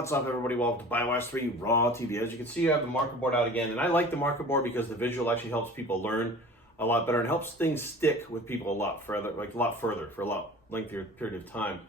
What's up, everybody? Welcome to BioWash 3 Raw TV. As you can see, I have the marker board out again, and I like the marker board because the visual actually helps people learn a lot better and helps things stick with people a lot further, for a lot lengthier period of time.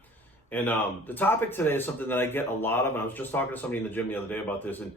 And the topic today is something that I get a lot of, and I was just talking to somebody in the gym the other day about this, and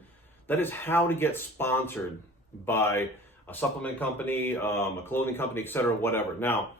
that is how to get sponsored by a supplement company, a clothing company, etc., whatever. Now,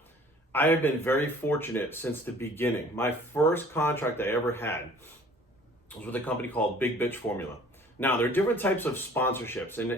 I have been very fortunate since the beginning. My first contract I ever had was with a company called Big Bitch Formula. Now, there are different types of sponsorships, and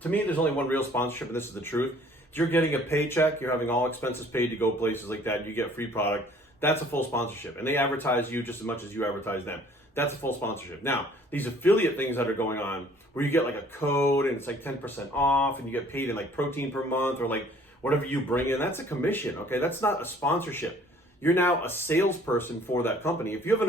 to me, there's only one real sponsorship, and this is the truth. If you're getting a paycheck, you're having all expenses paid to go places like that, you get free product, that's a full sponsorship. And they advertise you just as much as you advertise them. That's a full sponsorship. Now, these affiliate things that are going on, where you get like a code and it's like 10% off, and you get paid in like protein per month, or like whatever you bring in, that's a commission, okay? That's not a sponsorship. You're now a salesperson for that company. If you have an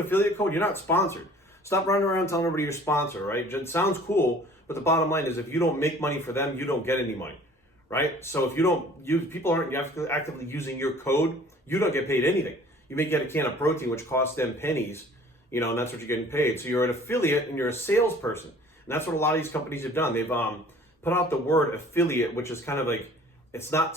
affiliate code, you're not sponsored. Stop running around telling everybody you're sponsored, right? It sounds cool, but the bottom line is if you don't make money for them, you don't get any money, right? So if you don't use, people aren't actively using your code, you don't get paid anything. You may get a can of protein, which costs them pennies, and that's what you're getting paid. So you're an affiliate and you're a salesperson. And that's what a lot of these companies have done. They've put out the word affiliate, which is kind of like, it's not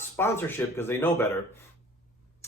sponsorship because they know better,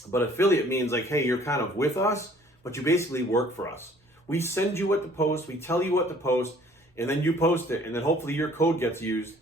but affiliate means like, hey, you're kind of with us, but you basically work for us. We send you what to post, we tell you what to post, and then you post it, and then hopefully your code gets used,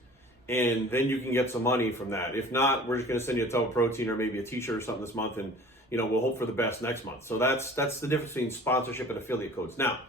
and then you can get some money from that. If not, we're just going to send you a tub of protein or maybe a t-shirt or something this month, and we'll hope for the best next month. So that's the difference between sponsorship and affiliate codes. Now,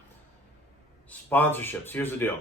sponsorships, here's the deal.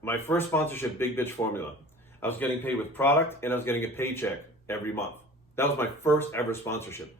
My first sponsorship, Big Bitch Formula, I was getting paid with product, and I was getting a paycheck every month. That was my first ever sponsorship.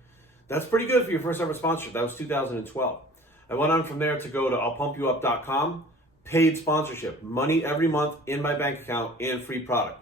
That's pretty good for your first ever sponsorship. That was 2012. I went on from there to go to illpumpyouup.com, paid sponsorship, money every month in my bank account and free product.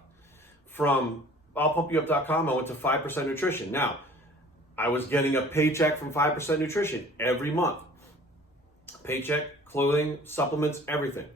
From illpumpyouup.com, I went to 5% Nutrition. Now, I was getting a paycheck from 5% Nutrition every month. Paycheck, clothing, supplements, everything.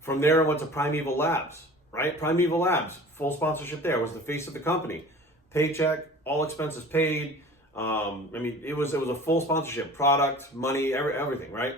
From there, I went to Primeval Labs, right? Primeval Labs, full sponsorship there. I was the face of the company. Paycheck, all expenses paid. It was a full sponsorship, product, money, everything, right?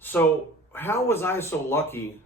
So how was I so lucky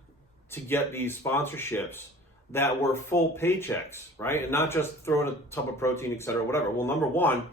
to get these sponsorships that were full paychecks, right? And not just throwing a tub of protein, et cetera, whatever. Well, number one,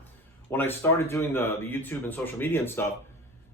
when I started doing the YouTube and social media and stuff,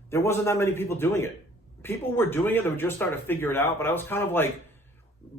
there wasn't that many people doing it. People were doing it, they were just starting to figure it out, but I was kind of like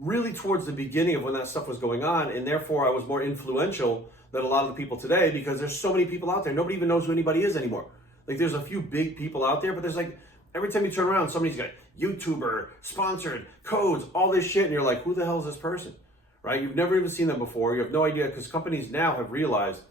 really towards the beginning of when that stuff was going on, and therefore I was more influential than a lot of the people today because there's so many people out there. Nobody even knows who anybody is anymore. Like there's a few big people out there, but there's like, every time you turn around, somebody's got YouTuber, sponsored, codes, all this shit, and you're like, who the hell is this person, right? You've never even seen them before. You have no idea because companies now have realized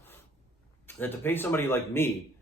that to pay somebody like me,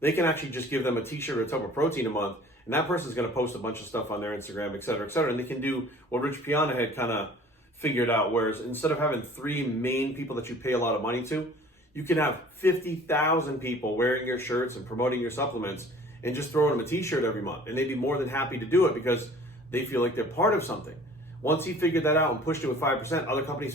they can actually just give them a t-shirt or a tub of protein a month, and that person's going to post a bunch of stuff on their Instagram, et cetera, and they can do what Rich Piana had kind of figured out, whereas instead of having three main people that you pay a lot of money to, you can have 50,000 people wearing your shirts and promoting your supplements and just throwing them a t-shirt every month. And they'd be more than happy to do it because they feel like they're part of something. Once he figured that out and pushed it with 5%, other companies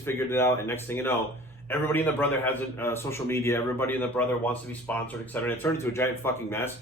figured it out, and next thing you know, everybody and their brother has social media, everybody and their brother wants to be sponsored, et cetera, and it turned into a giant fucking mess.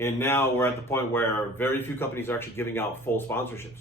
And now we're at the point where very few companies are actually giving out full sponsorships.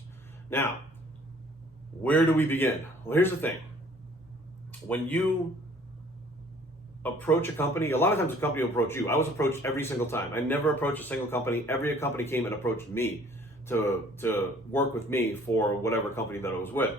Now, where do we begin? Well, here's the thing. When you approach a company, a lot of times a company will approach you. I was approached every single time. I never approached a single company. Every company came and approached me to work with me for whatever company that I was with.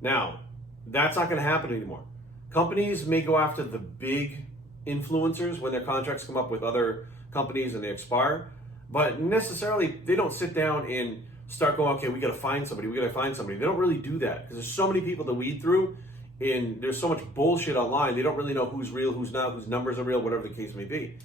Now, that's not going to happen anymore. Companies may go after the big influencers when their contracts come up with other companies and they expire, but necessarily they don't sit down and start going, okay, we got to find somebody. They don't really do that because there's so many people to weed through, and there's so much bullshit online. They don't really know who's real, who's not, whose numbers are real, whatever the case may be.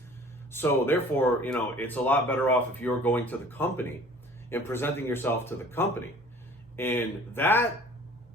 So therefore, it's a lot better off if you're going to the company and presenting yourself to the company. And that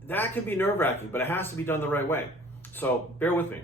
can be nerve-wracking, but it has to be done the right way. So bear with me.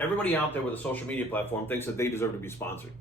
Everybody out there with a social media platform thinks that they deserve to be sponsored.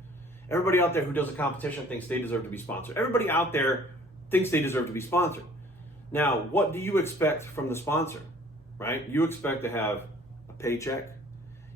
Everybody out there who does a competition thinks they deserve to be sponsored. Everybody out there thinks they deserve to be sponsored. Now, what do you expect from the sponsor, right? You expect to have a paycheck.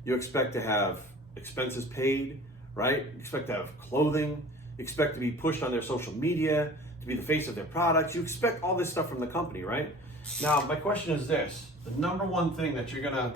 You expect to have expenses paid, right? You expect to have clothing. You expect to be pushed on their social media, to to be the face of their products. You expect all this stuff from the company, right? Now, my question is this. The number one thing that you're gonna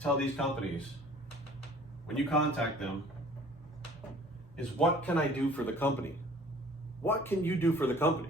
tell these companies when you contact them is, what can I do for the company? What can you do for the company?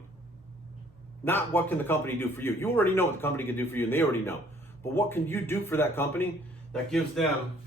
Not what can the company do for you. You already know what the company can do for you, and they already know. But what can you do for that company that gives them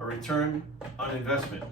a return on investment?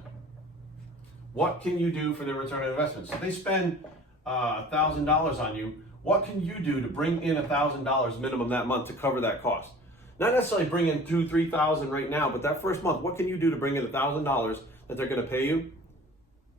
What can you do for their return on investment? So if they spend $1,000 on you, what can you do to bring in $1,000 minimum that month to cover that cost? Not necessarily bring in $2,000, $3,000 right now, but that first month, what can you do to bring in $1,000 that they're going to pay you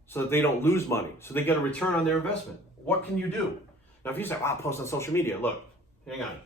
so that they don't lose money, so they get a return on their investment? What can you do? Now, if you say, "I'll post on social media," look, hang on.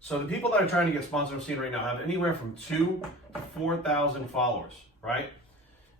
So the people that are trying to get sponsored, I'm seeing right now, have anywhere from 2,000 to 4,000 followers, right?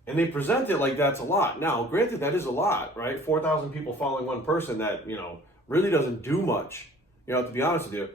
And they present it like that's a lot. Now, granted, that is a lot, right? 4,000 people following one person that, really doesn't do much, to be honest with you.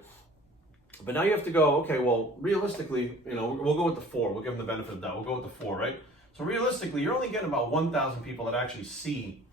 But now you have to go, okay, well, realistically, we'll go with the 4. We'll give them the benefit of that. We'll go with the 4, right? So realistically, you're only getting about 1,000 people that actually see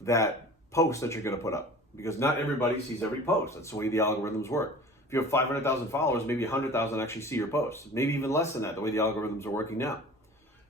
that post that you're going to put up, because not everybody sees every post. That's the way the algorithms work. If you have 500,000 followers, maybe 100,000 actually see your posts. Maybe even less than that, the way the algorithms are working now.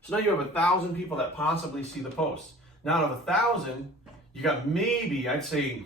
So now you have 1,000 people that possibly see the posts. Now out of 1,000, you got maybe, I'd say,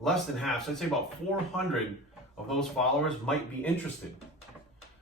less than half. So I'd say about 400 of those followers might be interested.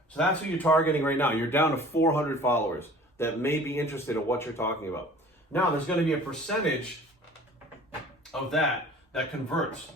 So that's who you're targeting right now. You're down to 400 followers that may be interested in what you're talking about. Now there's going to be a percentage of that converts.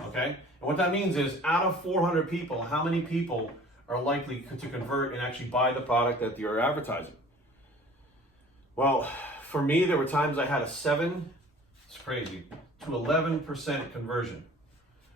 Okay? And what that means is, out of 400 people, how many people are likely to convert and actually buy the product that you're advertising? Well, for me, there were times I had a 7, it's crazy, to 11% conversion,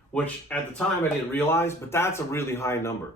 which at the time I didn't realize, but that's a really high number.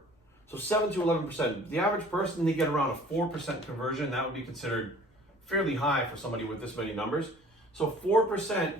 So 7 to 11%. The average person, they get around a 4% conversion. That would be considered fairly high for somebody with this many numbers. So 4%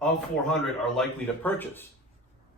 of 400 are likely to purchase.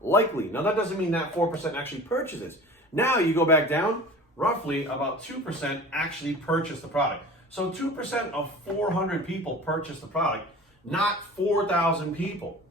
Likely. Now that doesn't mean that 4% actually purchases. Now you go back down, roughly about 2% actually purchase the product. So 2% of 400 people purchase the product, not 4,000 people.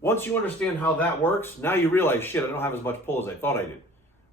Once you understand how that works, now you realize, shit, I don't have as much pull as I thought I did,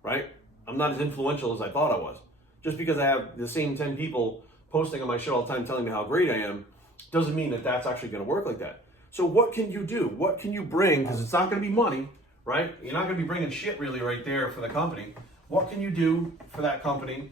right? I'm not as influential as I thought I was. Just because I have the same 10 people posting on my show all the time telling me how great I am, doesn't mean that that's actually going to work like that. So what can you do? What can you bring? Because it's not going to be money, right? You're not going to be bringing shit really right there for the company. What can you do for that company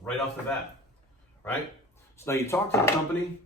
right off the bat, right? So now you talk to the company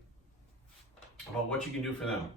about what you can do for them.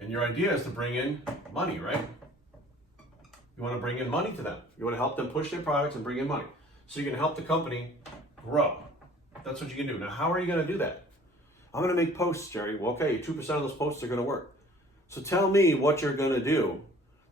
And your idea is to bring in money, right? You want to bring in money to them. You want to help them push their products and bring in money. So you can help the company grow. That's what you can do. Now, how are you going to do that? I'm going to make posts, Jerry. Well, okay, 2% of those posts are going to work. So tell me what you're going to do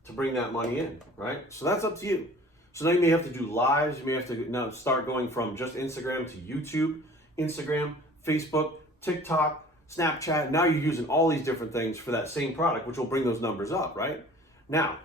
to bring that money in, right? So that's up to you. So now you may have to do lives. You may have to now start going from just Instagram to YouTube, Instagram, Facebook, TikTok, Snapchat. Now you're using all these different things for that same product, which will bring those numbers up, right? Now,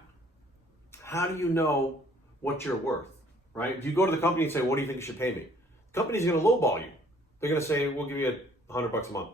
how do you know what you're worth, right? Do you go to the company and say, what do you think you should pay me? The company's going to lowball you. They're going to say, we'll give you $100 a month,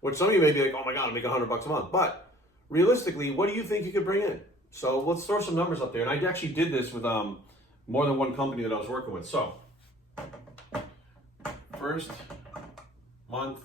which some of you may be like, oh my God, I'll make $100 a month. But realistically, what do you think you could bring in? So let's throw some numbers up there. And I actually did this with more than one company that I was working with. So first month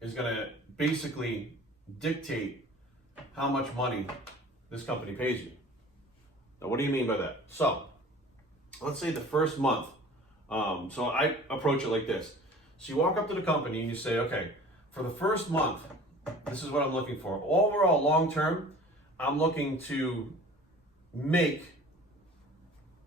is going to basically dictate how much money this company pays you. Now, what do you mean by that? So let's say the first month. So I approach it like this. So you walk up to the company and you say, okay, for the first month, this is what I'm looking for. Overall, long term, I'm looking to make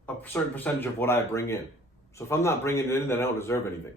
a certain percentage of what I bring in. So if I'm not bringing it in, then I don't deserve anything,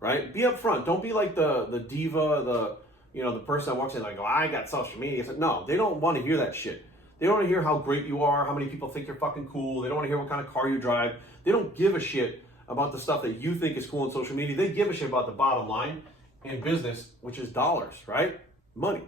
right? Be upfront. Don't be like the diva, the person that walks in like, oh, I got social media. It's like, no, they don't want to hear that shit. They don't want to hear how great you are, how many people think you're fucking cool. They don't want to hear what kind of car you drive. They don't give a shit about the stuff that you think is cool on social media. They give a shit about the bottom line in business, which is dollars, right? Money.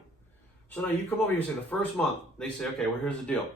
So now you come over here and say the first month, they say, okay, well, here's the deal.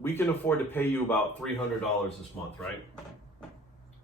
We can afford to pay you about $300 this month, right?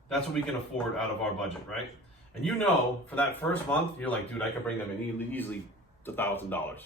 That's what we can afford out of our budget, right? And you know, for that first month, you're like, dude, I can bring them in easily $1,000.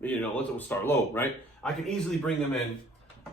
You know, let's start low, right? I can easily bring them in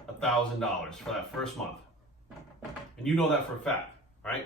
$1,000 for that first month. And you know that for a fact, right?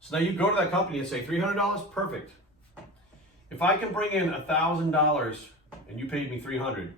So now you go to that company and say, $300, perfect. If I can bring in $1,000 and you paid me $300,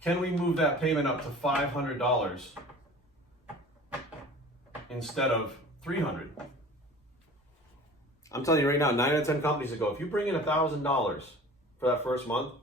can we move that payment up to $500 instead of $300? I'm telling you right now, 9 out of 10 companies that go, if you bring in $1,000 for that first month,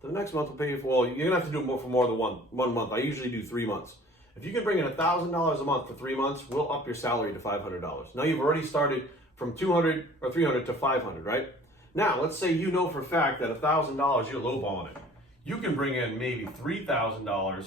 the next month will pay you for, well, you're gonna have to do it for more than one month. I usually do 3 months. If you can bring in $1,000 a month for 3 months, we'll up your salary to $500. Now you've already started from 200 or 300 to 500, right? Now, let's say you know for a fact that $1,000, you're lowballing it. You can bring in maybe $3,000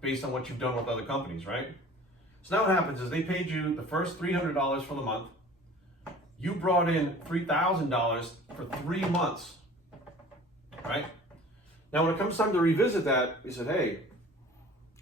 based on what you've done with other companies, right? So now what happens is they paid you the first $300 for the month. You brought in $3,000 for 3 months, right? Now, when it comes time to revisit that, you said, hey,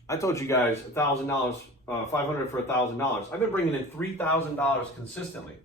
I told you guys $1,000, $500 for $1,000. I've been bringing in $3,000 consistently,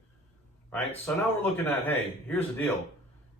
right? So now we're looking at, hey, here's the deal.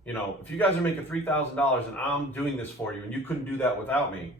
You know, if you guys are making $3,000 and I'm doing this for you and you couldn't do that without me,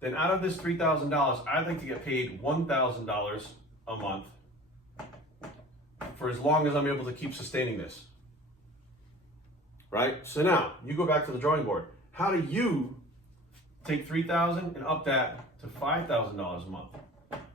then out of this $3,000, I'd like to get paid $1,000 a month for as long as I'm able to keep sustaining this, right? So now you go back to the drawing board. How do you take $3,000 and up that to $5,000 a month?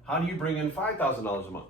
How do you bring in $5,000 a month?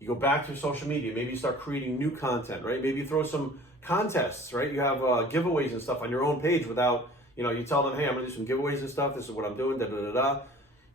You go back to social media. Maybe you start creating new content, right? Maybe you throw some contests, right? You have giveaways and stuff on your own page without, you know, you tell them, hey, I'm gonna do some giveaways and stuff. This is what I'm doing, da da da da.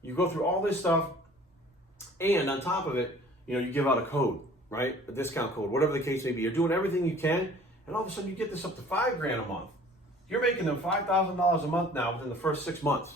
You go through all this stuff, and on top of it, you know, you give out a code, right? A discount code, whatever the case may be. You're doing everything you can, and all of a sudden you get this up to $5,000 a month. You're making them $5,000 a month now within the first 6 months,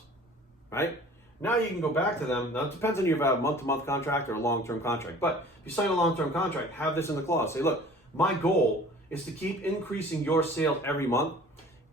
right? Now you can go back to them. Now it depends on if you have a month-to-month contract or a long-term contract. But if you sign a long-term contract, have this in the clause. Say, look, my goal is to keep increasing your sales every month,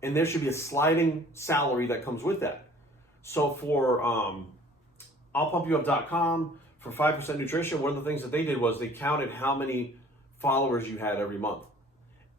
and there should be a sliding salary that comes with that. So for I'llPumpYouUp.com, for 5% Nutrition, one of the things that they did was they counted how many followers you had every month.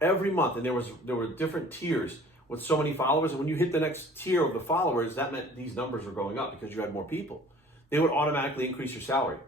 Every month, and there were different tiers with so many followers, and when you hit the next tier of the followers, that meant these numbers were going up because you had more people. They would automatically increase your salary.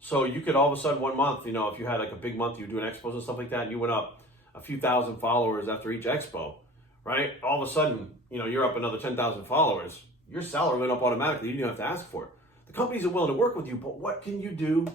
So you could all of a sudden 1 month, you know, if you had like a big month, you were doing expos and stuff like that, and you went up a few thousand followers after each expo, right? All of a sudden, you know, you're up another 10,000 followers. Your salary went up automatically. You didn't have to ask for it. The companies are willing to work with you, but what can you do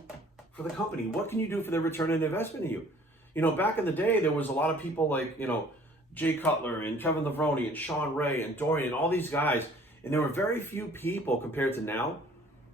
for the company? What can you do for their return on investment in you? You know, back in the day, there was a lot of people like, you know, Jay Cutler and Kevin Levrone and Sean Ray and Dorian, all these guys, and there were very few people compared to now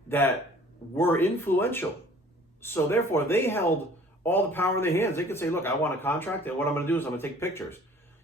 that were influential. So therefore, they held all the power in their hands. They could say, look, I want a contract, and what I'm going to do is I'm going to take pictures.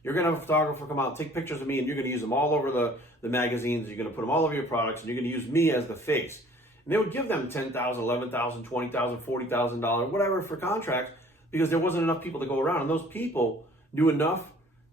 You're going to have a photographer come out and take pictures of me, and you're going to use them all over the magazines. You're going to put them all over your products, and you're going to use me as the face. And they would give them $10,000, $11,000, $20,000, $40,000, whatever for contracts, because there wasn't enough people to go around. And those people knew enough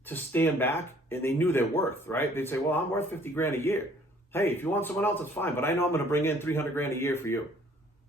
to stand back, and they knew their worth, right? They'd say, well, I'm worth 50 grand a year. Hey, if you want someone else, it's fine, but I know I'm going to bring in 300 grand a year for you.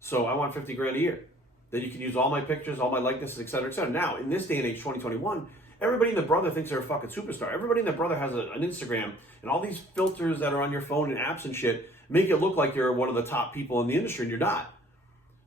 So I want 50 grand a year. Then you can use all my pictures, all my likenesses, et cetera, et cetera. Now, in this day and age, 2021, everybody and their brother thinks they're a fucking superstar. Everybody and their brother has an Instagram, and all these filters that are on your phone and apps and shit make it look like you're one of the top people in the industry, and you're not.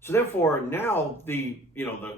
So therefore, now the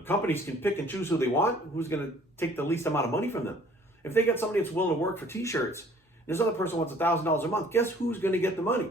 companies can pick and choose who they want, who's going to take the least amount of money from them. If they get somebody that's willing to work for t-shirts, and this other person wants $1,000 a month, guess who's going to get the money?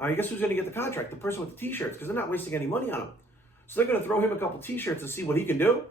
Guess who's going to get the contract? The person with the t-shirts, because they're not wasting any money on them. So they're going to throw him a couple t-shirts and see what he can do.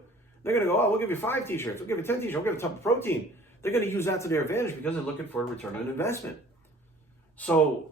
They're going to go, oh, we'll give you 5 t-shirts, we'll give you 10 t-shirts, we'll give you a ton of protein. They're going to use that to their advantage because they're looking for a return on investment. So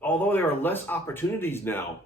although there are less opportunities now,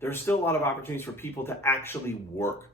there's still a lot of opportunities for people to actually work.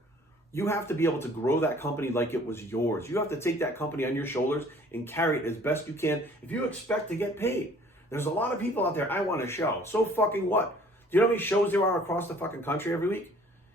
You have to be able to grow that company like it was yours. You have to take that company on your shoulders and carry it as best you can if you expect to get paid. There's a lot of people out there, I want a show. So fucking what? Do you know how many shows there are across the fucking country every week?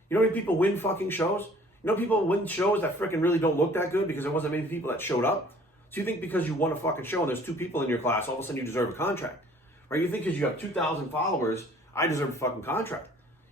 You know how many people win fucking shows? You know people win shows that freaking really don't look that good because there wasn't many people that showed up? So you think because you won a fucking show and there's 2 people in your class, all of a sudden you deserve a contract, right? You think because you have 2,000 followers, I deserve a fucking contract.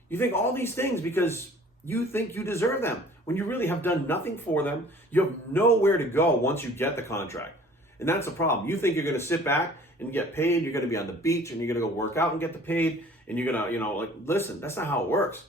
You think all these things because you think you deserve them. when you really have done nothing for them. You have nowhere to go once you get the contract. And that's the problem. You think you're going to sit back and get paid, you're going to be on the beach and you're going to go work out and get the paid, and you're going to, like, listen, that's not how it works.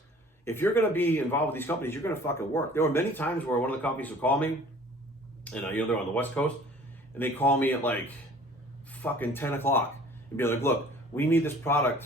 If you're going to be involved with these companies, you're going to fucking work. There were many times where one of the companies would call me, and they're on the West Coast, and they call me at like fucking 10 o'clock and be like, look, we need this product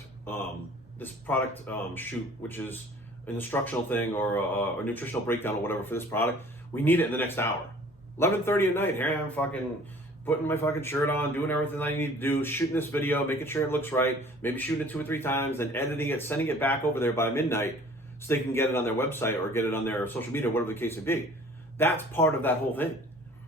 shoot, which is an instructional thing or a nutritional breakdown or whatever for this product. We need it in the next hour. 11:30 at night, here I am fucking putting my fucking shirt on, doing everything I need to do, shooting this video, making sure it looks right, maybe shooting it 2 or 3 times, then editing it, sending it back over there by midnight so they can get it on their website or get it on their social media, whatever the case may be. That's part of that whole thing.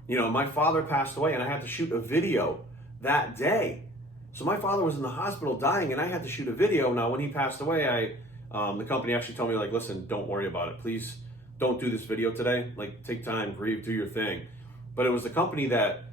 My father passed away and I had to shoot a video that day. So my father was in the hospital dying and I had to shoot a video. Now, when he passed away, the company actually told me, like, listen, don't worry about it. Please don't do this video today. Like, take time, grieve, do your thing. But it was the company that,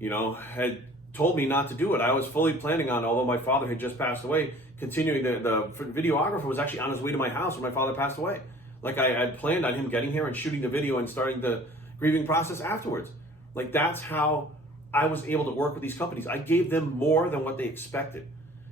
had told me not to do it. I was fully planning on, although my father had just passed away, continuing. The videographer was actually on his way to my house when my father passed away. Like, I had planned on him getting here and shooting the video and starting the grieving process afterwards. Like, that's how I was able to work with these companies. I gave them more than what they expected.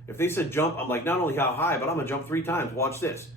If they said jump, I'm like, not only how high, but I'm gonna jump 3 times, watch this.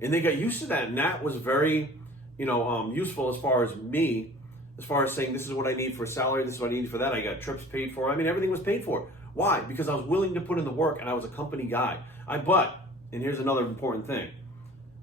And they got used to that, and that was very, useful as far as me, as far as saying, this is what I need for salary, this is what I need for that. I got trips paid for. I mean, everything was paid for. Why? Because I was willing to put in the work and I was a company guy. But, and here's another important thing,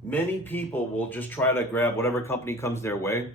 many people will just try to grab whatever company comes their way.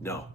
No.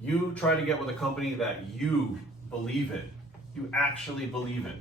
You try to get with a company that you believe in, you actually believe in,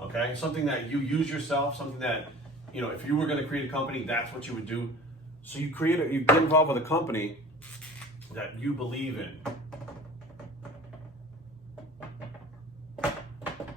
okay? Something that you use yourself, something that, if you were gonna create a company, that's what you would do. So you get involved with a company that you believe in.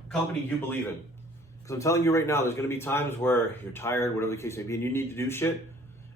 Company you believe in. Because I'm telling you right now, there's gonna be times where you're tired, whatever the case may be, and you need to do shit.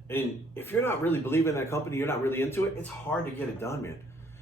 And if you're not really believing in that company, you're not really into it, it's hard to get it done, man.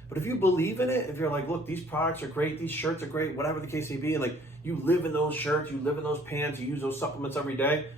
But if you believe in it, if you're like, look, these products are great, these shirts are great, whatever the case may be, and like you live in those shirts, you live in those pants, you use those supplements every day,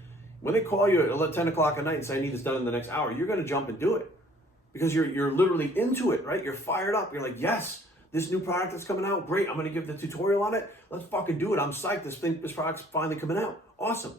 when they call you at 10 o'clock at night and say, I need this done in the next hour, you're gonna jump and do it. Because you're literally into it, right? You're fired up. You're like, yes, this new product that's coming out, great. I'm gonna give the tutorial on it. Let's fucking do it. I'm psyched. This product's finally coming out. Awesome.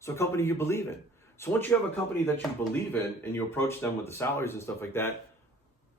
So a company you believe in. So once you have a company that you believe in and you approach them with the salaries and stuff like that,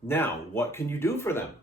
now what can you do for them?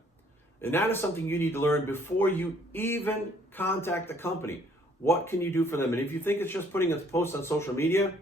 And that is something you need to learn before you even contact the company. What can you do for them? And if you think it's just putting a post on social media,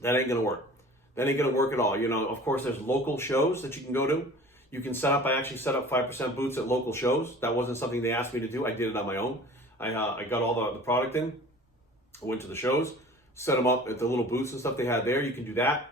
that ain't gonna work. That ain't gonna work at all. Of course, there's local shows that you can go to. You can I actually set up 5% booths at local shows. That wasn't something they asked me to do. I did it on my own. I got all the product in. I went to the shows, set them up at the little booths and stuff they had there. You can do that.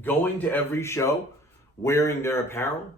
Going to every show, wearing their apparel.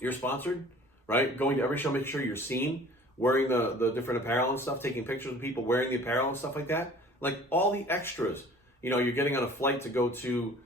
You're sponsored, right? Going to every show, make sure you're seen, wearing the different apparel and stuff, taking pictures of people wearing the apparel and stuff like that. Like all the extras. You're getting on a flight to go to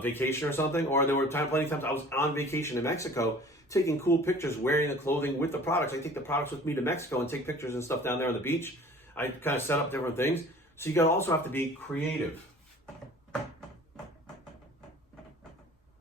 vacation or something, or there were plenty of times I was on vacation in Mexico taking cool pictures wearing the clothing with the products. I take the products with me to Mexico and take pictures and stuff down there on the beach. I kind of set up different things. So you also have to be creative.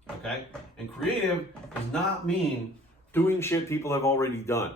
Okay? And creative does not mean doing shit people have already done.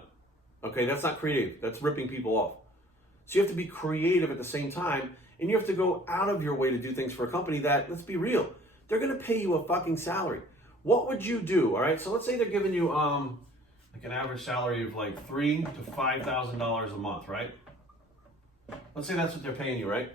Okay? That's not creative. That's ripping people off. So you have to be creative at the same time. And you have to go out of your way to do things for a company that, let's be real, they're going to pay you a fucking salary. What would you do? All right. So let's say they're giving you like an average salary of like $3,000 to $5,000 a month, right? Let's say that's what they're paying you, right?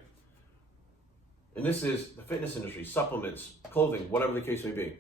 And this is the fitness industry, supplements, clothing, whatever the case may be.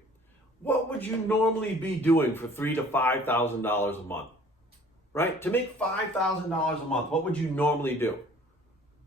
What would you normally be doing for $3,000 to $5,000 a month, right? To make $5,000 a month, what would you normally do?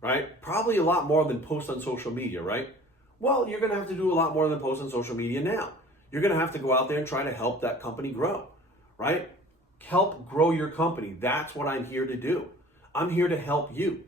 Right? Probably a lot more than post on social media, right? Well, you're going to have to do a lot more than post on social media now. You're going to have to go out there and try to help that company grow, right? Help grow your company. That's what I'm here to do. I'm here to help you,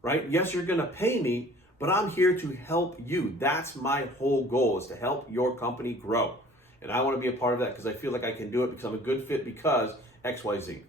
right? Yes, you're going to pay me, but I'm here to help you. That's my whole goal, is to help your company grow. And I want to be a part of that because I feel like I can do it because I'm a good fit because XYZ.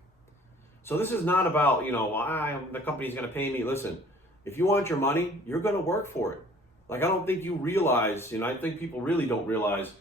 So this is not about, the company's going to pay me. Listen, if you want your money, you're going to work for it, Like, I don't think you realize, I think people really don't realize,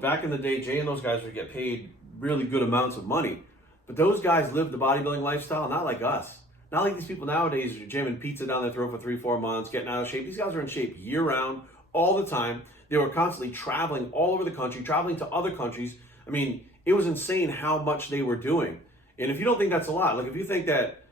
back in the day, Jay and those guys would get paid really good amounts of money. But those guys lived the bodybuilding lifestyle, not like us. Not like these people nowadays are jamming pizza down their throat for 3-4 months, getting out of shape. These guys are in shape year round, all the time. They were constantly traveling all over the country, traveling to other countries. I mean, it was insane how much they were doing. And if you don't think that's a lot, like if you think that,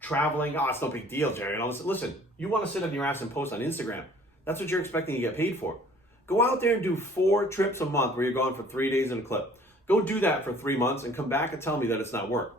traveling, it's no big deal, Jerry. And listen, you want to sit on your ass and post on Instagram. That's what you're expecting to get paid for. Go out there and do 4 trips a month where you're gone for 3 days in a clip. Go do that for 3 months and come back and tell me that it's not work.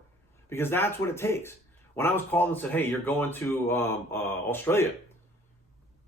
Because that's what it takes. When I was called and said, hey, you're going to Australia,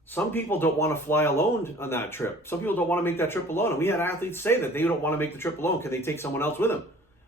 some people don't want to fly alone on that trip. Some people don't want to make that trip alone. And we had athletes say that they don't want to make the trip alone. Can they take someone else with them?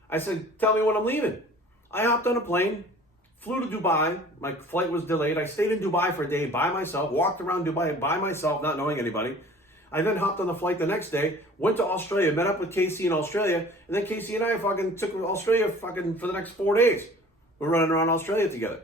I said, tell me when I'm leaving. I hopped on a plane, flew to Dubai. My flight was delayed. I stayed in Dubai for a day by myself, walked around Dubai by myself, not knowing anybody. I then hopped on the flight the next day, went to Australia, met up with Casey in Australia, and then Casey and I fucking took Australia fucking for the next 4 days. We're running around Australia together,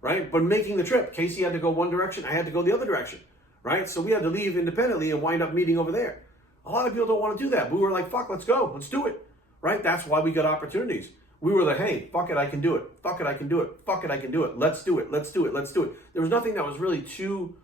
right? But making the trip, Casey had to go one direction, I had to go the other direction, right? So we had to leave independently and wind up meeting over there. A lot of people don't want to do that, but we were like, fuck, let's go, let's do it, right? That's why we got opportunities. We were like, hey, fuck it, I can do it. Fuck it, I can do it. Fuck it, I can do it. Let's do it, let's do it, let's do it. There was nothing that was really too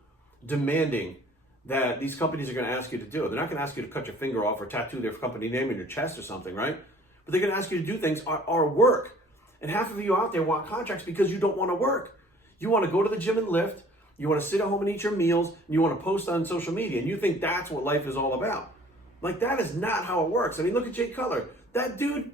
demanding that these companies are going to ask you to do. They're not going to ask you to cut your finger off or tattoo their company name in your chest or something, right? But they're going to ask you to do things or work. And half of you out there want contracts because you don't want to work. You want to go to the gym and lift. You want to sit at home and eat your meals. And you want to post on social media. And you think that's what life is all about. Like, that is not how it works. I mean, look at Jay Cutler. That dude,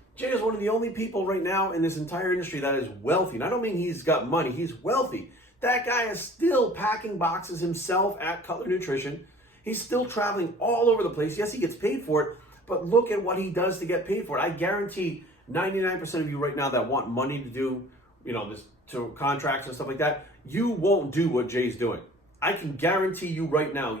Jay is one of the only people right now in this entire industry that is wealthy. And I don't mean he's got money. He's wealthy. That guy is still packing boxes himself at Cutler Nutrition. He's still traveling all over the place. Yes, he gets paid for it, but look at what he does to get paid for it. I guarantee 99% of you right now that want money to do, this to contracts and stuff like that, you won't do what Jay's doing. I can guarantee you right now,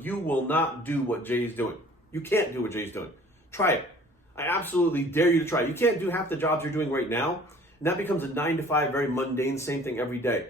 you will not do what Jay's doing. You can't do what Jay's doing. Try it. I absolutely dare you to try it. You can't do half the jobs you're doing right now, and that becomes a 9 to 5, very mundane, same thing every day.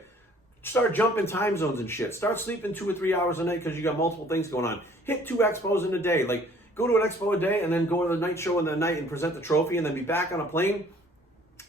Start jumping time zones and shit. Start sleeping 2 or 3 hours a night because you got multiple things going on. Hit 2 expos in a day. Like, go to an expo a day and then go to the night show in the night and present the trophy and then be back on a plane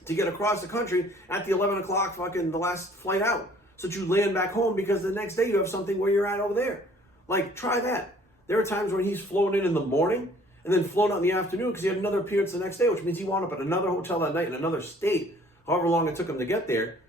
to get across the country at the 11 o'clock fucking the last flight out. So that you land back home because the next day you have something where you're at over there. Like, try that. There are times when he's flown in the morning and then flown out in the afternoon because he had another appearance the next day, which means he wound up at another hotel that night in another state, however long it took him to get there.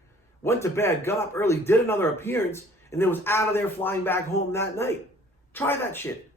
Went to bed, got up early, did another appearance, and then was out of there flying back home that night. Try that shit.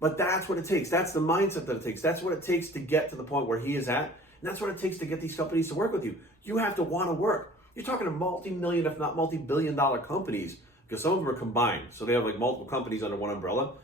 But that's what it takes. That's the mindset that it takes. That's what it takes to get to the point where he is at. And that's what it takes to get these companies to work with you. You have to want to work. You're talking to multi-million, if not multi-billion-dollar companies, because some of them are combined. So they have like multiple companies under one umbrella.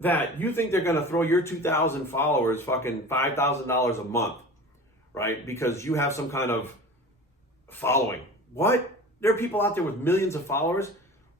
That you think they're going to throw your 2,000 followers fucking $5,000 a month, right? Because you have some kind of following. What? There are people out there with millions of followers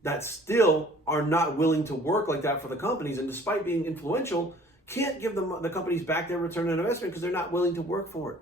that still are not willing to work like that for the companies, and despite being influential, can't give them the companies back their return on investment because they're not willing to work for it.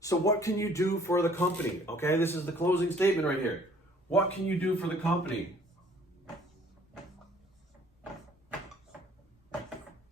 So what can you do for the company? Okay, this is the closing statement right here. What can you do for the company?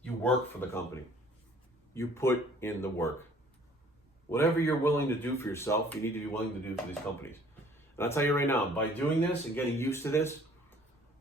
You work for the company. You put in the work. Whatever you're willing to do for yourself, you need to be willing to do for these companies. And I'll tell you right now, by doing this and getting used to this,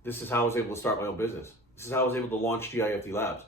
this is how I was able to start my own business. This is how I was able to launch GIFT Labs.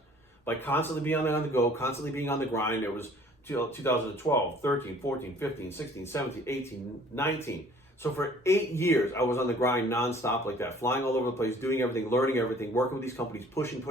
By constantly being on the go, constantly being on the grind. It was 2012, 13, 14, 15, 16, 17, 18, 19. So for 8 years, I was on the grind nonstop like that, flying all over the place, doing everything, learning everything, working with these companies, pushing,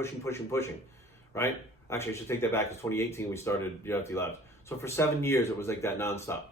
right? Actually, I should take that back. It's 2018 we started GIFT Labs. So for 7 years, it was like that nonstop.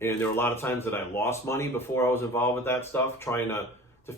And there were a lot of times that I lost money before I was involved with that stuff, trying to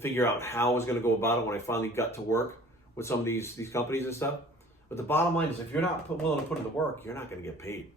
figure out how I was going to go about it when I finally got to work with some of these companies and stuff. But the bottom line is, if you're not willing to put in the work, you're not going to get paid.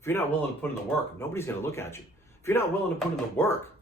If you're not willing to put in the work, nobody's going to look at you. If you're not willing to put in the work,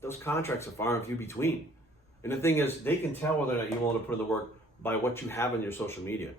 those contracts are far and few between. And the thing is, they can tell whether or not you're willing to put in the work by what you have on your social media.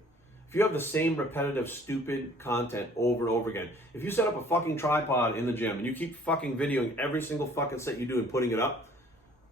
If you have the same repetitive, stupid content over and over again, if you set up a fucking tripod in the gym and you keep fucking videoing every single fucking set you do and putting it up,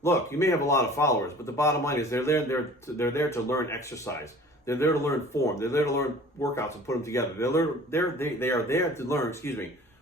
look, you may have a lot of followers, but the bottom line is they're there to learn exercise. They're there to learn form. They're there to learn workouts and put them together. They are there to learn,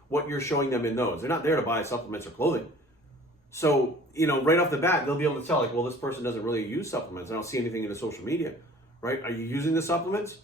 what you're showing them in those. They're not there to buy supplements or clothing. So, right off the bat, they'll be able to tell, like, well, this person doesn't really use supplements. I don't see anything in the social media, right? Are you using the supplements?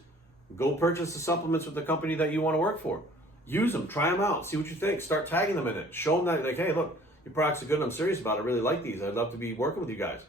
Go purchase the supplements with the company that you want to work for. Use them, try them out, see what you think. Start tagging them in it. Show them that, like, hey, look, your products are good and I'm serious about it. I really like these. I'd love to be working with you guys.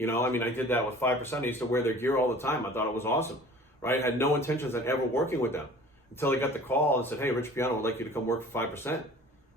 I did that with 5%. I used to wear their gear all the time. I thought it was awesome, right? I had no intentions of ever working with them until I got the call and said, hey, Rich Piano would like you to come work for 5%.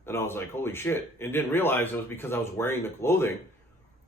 And I was like, holy shit. And didn't realize it was because I was wearing the clothing.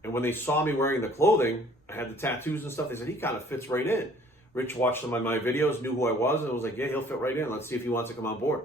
And when they saw me wearing the clothing, I had the tattoos and stuff. They said, he kind of fits right in. Rich watched some of my videos, knew who I was, and was like, yeah, he'll fit right in. Let's see if he wants to come on board.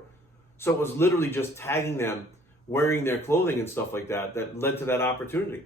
So it was literally just tagging them, wearing their clothing and stuff like that led to that opportunity.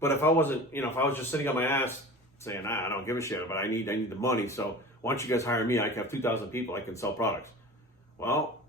But if I wasn't, if I was just sitting on my ass saying, I don't give a shit, but I need the money, so why don't you guys hire me? I can have 2,000 people, I can sell products. Well,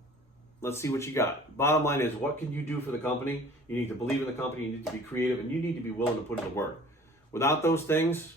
let's see what you got. Bottom line is, what can you do for the company? You need to believe in the company, you need to be creative, and you need to be willing to put in the work. Without those things,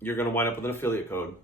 you're going to wind up with an affiliate code.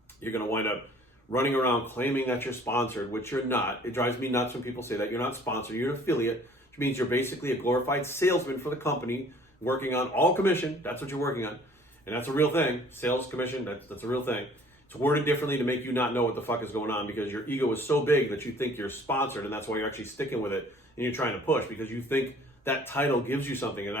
You're going to wind up running around claiming that you're sponsored, which you're not. It drives me nuts when people say that. You're not sponsored, you're an affiliate, which means you're basically a glorified salesman for the company, working on all commission. That's what you're working on. And that's a real thing. Sales commission, that's a real thing. It's worded differently to make you not know what the fuck is going on, because your ego is so big that you think you're sponsored, and that's why you're actually sticking with it and you're trying to push, because you think that title gives you something and it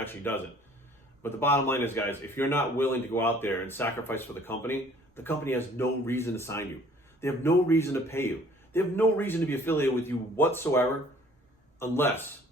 actually doesn't. But the bottom line is, guys, if you're not willing to go out there and sacrifice for the company has no reason to sign you. They have no reason to pay you. They have no reason to be affiliated with you whatsoever, unless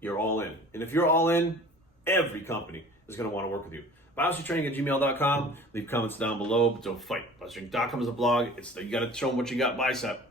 you're all in. And if you're all in, every company is going to want to work with you. BioStraining@gmail.com. Leave comments down below, but don't fight. BioStraining.com is a blog. You got to show them what you got, bicep.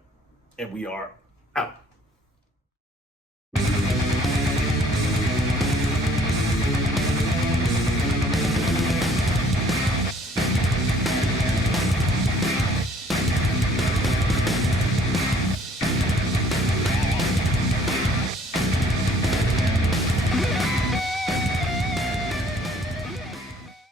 And we are out.